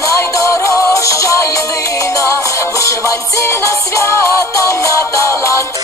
найдорожча єдина, вишиванці на свята на талант.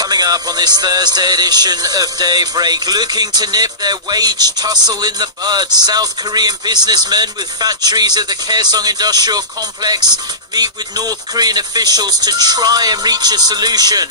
Coming up on this Thursday edition of Daybreak, looking to nip their wage tussle in the bud, South Korean businessmen with factories at the Kaesong Industrial Complex meet with North Korean officials to try and reach a solution.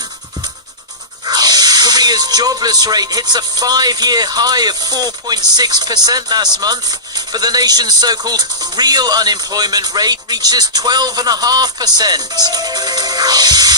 Korea's jobless rate hits a 5-year high of 4.6% last month, but the nation's so-called real unemployment rate reaches 12.5%.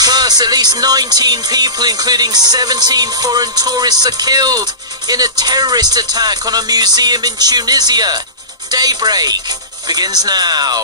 Plus, at least 19 people, including 17 foreign tourists, are killed in a terrorist attack on a museum in Tunisia. Daybreak begins now.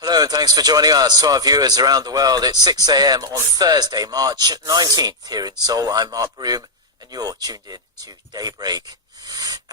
Hello and thanks for joining us. To our viewers around the world, it's 6 a.m. on Thursday, March 19th here in Seoul. I'm Mark Broom and you're tuned in to Daybreak.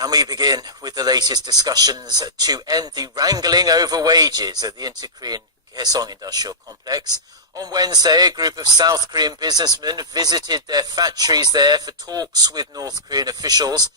And we begin with the latest discussions to end the wrangling over wages at the Inter-Korean Kaesong Industrial Complex. On Wednesday, a group of South Korean businessmen visited their factories there for talks with North Korean officials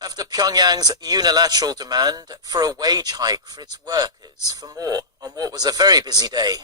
after Pyongyang's unilateral demand for a wage hike for its workers. For more on what was a very busy day,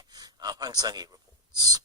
our Hwang Sang-hee reports.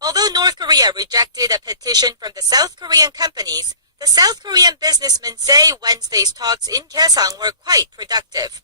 Although North Korea rejected a petition from the South Korean companies, the South Korean businessmen say Wednesday's talks in Kaesong were quite productive.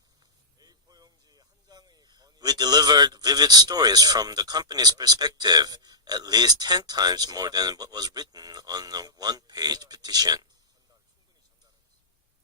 We delivered vivid stories from the company's perspective, at least 10 times more than what was written on a one-page petition.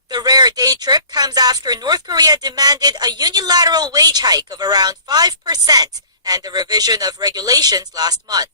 The rare day trip comes after North Korea demanded a unilateral wage hike of around 5% and the revision of regulations last month.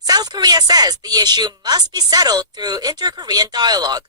South Korea says the issue must be settled through inter-Korean dialogue.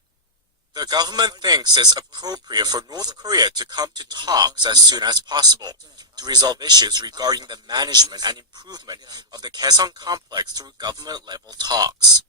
The government thinks it's appropriate for North Korea to come to talks as soon as possible to resolve issues regarding the management and improvement of the Kaesong complex through government-level talks.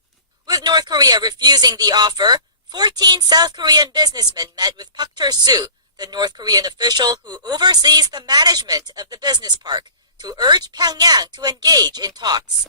With North Korea refusing the offer, 14 South Korean businessmen met with Park Tur-soo, the North Korean official who oversees the management of the business park, to urge Pyongyang to engage in talks.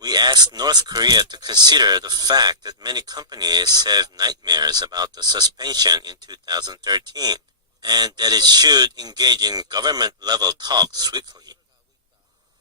We asked North Korea to consider the fact that many companies have nightmares about the suspension in 2013, and that it should engage in government-level talks swiftly.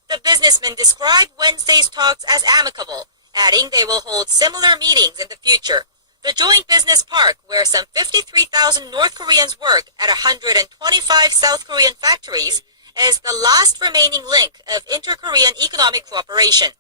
The businessmen described Wednesday's talks as amicable, adding they will hold similar meetings in the future. The joint business park, where some 53,000 North Koreans work at 125 South Korean factories, is the last remaining link of inter-Korean economic cooperation.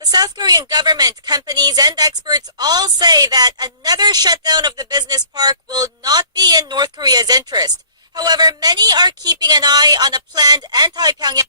The South Korean government, companies, and experts all say that another shutdown of the business park will not be in North Korea's interest. However, many are keeping an eye on a planned anti-Pyongyang.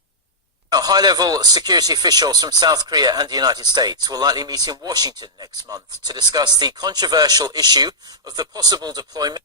High-level security officials from South Korea and the United States will likely meet in Washington next month to discuss the controversial issue of the possible deployment.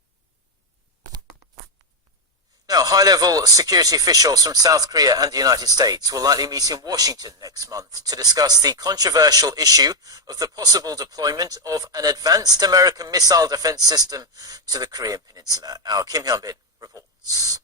High-level security officials from South Korea and the United States will likely meet in Washington next month to discuss the controversial issue of the possible deployment of an advanced American missile defense system to the Korean Peninsula. Our Kim Hyun-bin reports.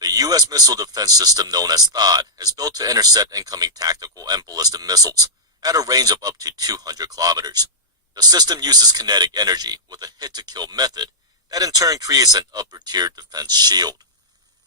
The U.S. missile defense system known as THAAD is built to intercept incoming tactical and ballistic missiles at a range of up to 200 kilometers. The system uses kinetic energy with a hit-to-kill method that in turn creates an upper-tier defense shield.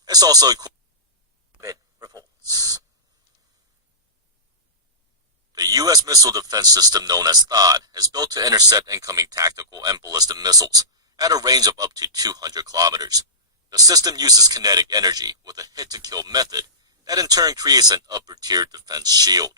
It's also reports. The U.S. missile defense system known as THAAD is built to intercept incoming tactical and ballistic missiles at a range of up to 200 kilometers. The system uses kinetic energy with a hit-to-kill method that in turn creates an upper-tier defense shield.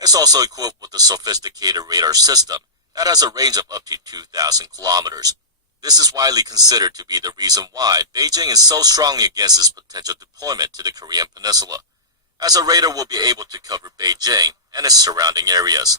It's also equipped with a sophisticated radar system that has a range of up to 2,000 kilometers. This is widely considered to be the reason why Beijing is so strongly against its potential deployment to the Korean Peninsula, as a radar will be able to cover Beijing and its surrounding areas.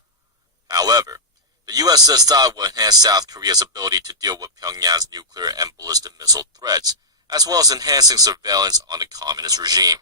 However, the U.S. says THAAD will enhance South Korea's ability to deal with Pyongyang's nuclear and ballistic missile threats, as well as enhancing surveillance on the communist regime.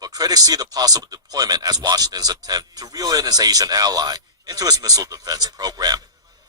But critics see the possible deployment as Washington's attempt to reel in its Asian ally into its missile defense program.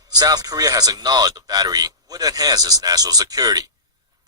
South Korea has acknowledged the battery would enhance its national security,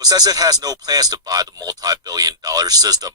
but says it has no plans to buy the multi-billion-dollar system.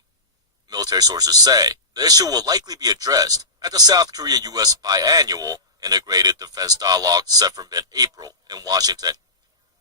Military sources say the issue will likely be addressed at the South Korea-U.S. biannual Integrated Defense Dialogue set for mid-April in Washington.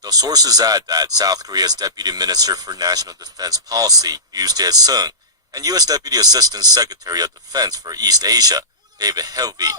The sources add that South Korea's Deputy Minister for National Defense Policy, Yoo Jae-sung, and U.S. Deputy Assistant Secretary of Defense for East Asia, David Helvey,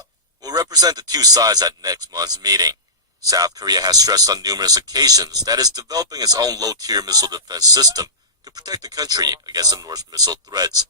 will represent the two sides at next month's meeting. South Korea has stressed on numerous occasions that it's developing its own low-tier missile defense system to protect the country against the North's missile threats.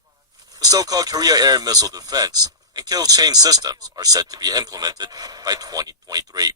The so-called Korea Air Missile Defense and kill chain systems are set to be implemented by 2023.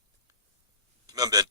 Kim Hyun-bin,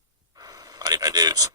Arirang News.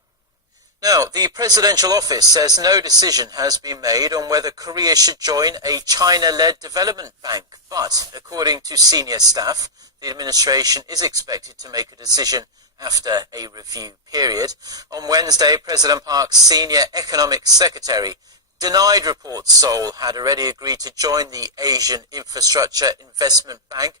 Now, the presidential office says no decision has been made on whether Korea should join a China-led development bank. But, according to senior staff, the administration is expected to make a decision after a review period. On Wednesday, President Park's senior economic secretary denied reports Seoul had already agreed to join the Asian Infrastructure Investment Bank,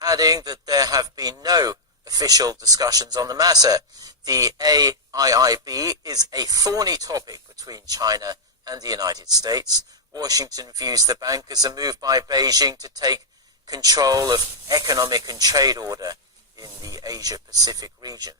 adding that there have been no official discussions on the matter. The AIIB is a thorny topic between China and the United States. Washington views the bank as a move by Beijing to take control of economic and trade order in the Asia-Pacific region.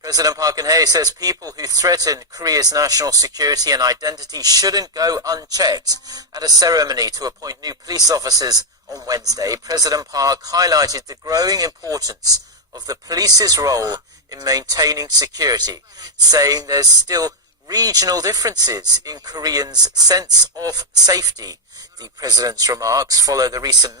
President Park Geun-hye says people who threaten Korea's national security and identity shouldn't go unchecked. At a ceremony to appoint new police officers on Wednesday, President Park highlighted the growing importance of the police's role in maintaining security, saying there's still regional differences in Koreans' sense of safety. The president's remarks follow the recent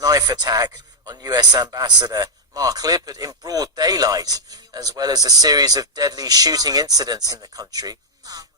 knife attack on US Ambassador Mark Lippert in broad daylight, as well as a series of deadly shooting incidents in the country.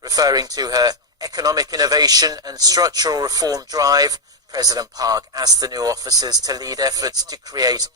Referring to her economic innovation and structural reform drive, President Park asked the new officers to lead efforts to create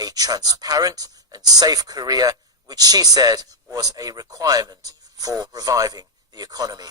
a transparent and safe Korea, which she said was a requirement for reviving the economy.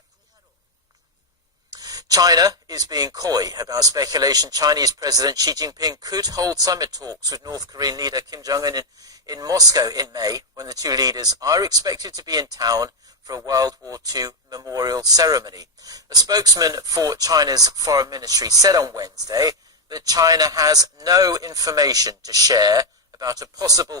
China is being coy about speculation Chinese President Xi Jinping could hold summit talks with North Korean leader Kim Jong-un in Moscow in May, when the two leaders are expected to be in town for a World War II memorial ceremony. A spokesman for China's foreign ministry said on Wednesday that China has no information to share about a possible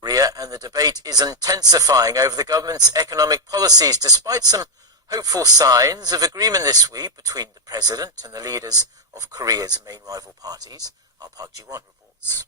Korea, and the debate is intensifying over the government's economic policies, despite some hopeful signs of agreement this week between the president and the leaders of Korea's main rival parties. Our Park Ji-won reports.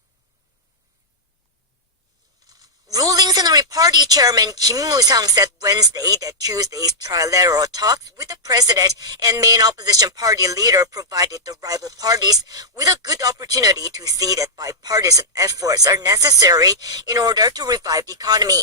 Ruling Central Party Chairman Kim Moo-sung said Wednesday that Tuesday's trilateral talks with the president and main opposition party leader provided the rival parties with a good opportunity to see that bipartisan efforts are necessary in order to revive the economy.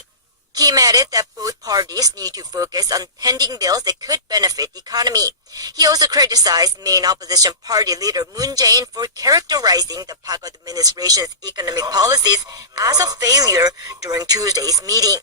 Kim added that both parties need to focus on pending bills that could benefit the economy. He also criticized main opposition party leader Moon Jae-in for characterizing the Park administration's economic policies as a failure during Tuesday's meeting.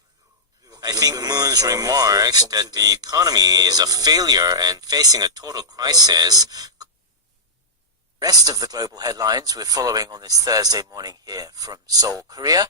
I think Moon's remarks that the economy is a failure and facing a total crisis. Rest of the global headlines we're following on this Thursday morning here from Seoul, Korea.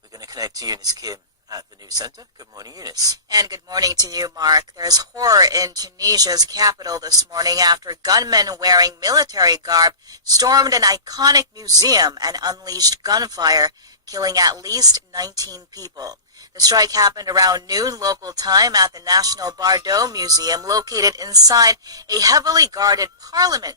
We're going to connect to Eunice Kim at the News Center. Good morning, Eunice. And good morning to you, Mark. There's horror in Tunisia's capital this morning after gunmen wearing military garb stormed an iconic museum and unleashed gunfire, killing at least 19 people. The strike happened around noon local time at the National Bardo Museum, located inside a heavily guarded parliament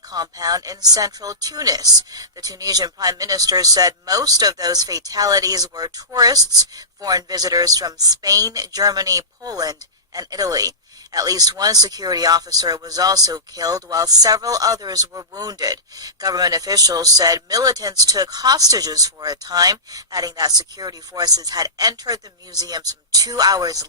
compound in central Tunis. The Tunisian prime minister said most of those fatalities were tourists, foreign visitors from Spain, Germany, Poland, and Italy. At least one security officer was also killed, while several others were wounded. Government officials said militants took hostages for a time, adding that security forces had entered the museum some 2 hours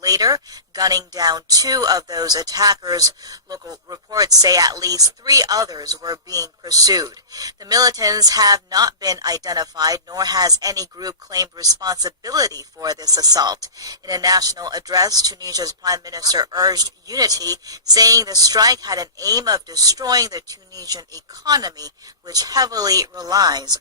later, gunning down 2 of those attackers. Local reports say at least 3 others were being pursued. The militants have not been identified, nor has any group claimed responsibility for this assault. In a national address, Tunisia's prime minister urged unity, saying the strike had an aim of destroying the Tunisian economy, which heavily relies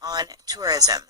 on tourism.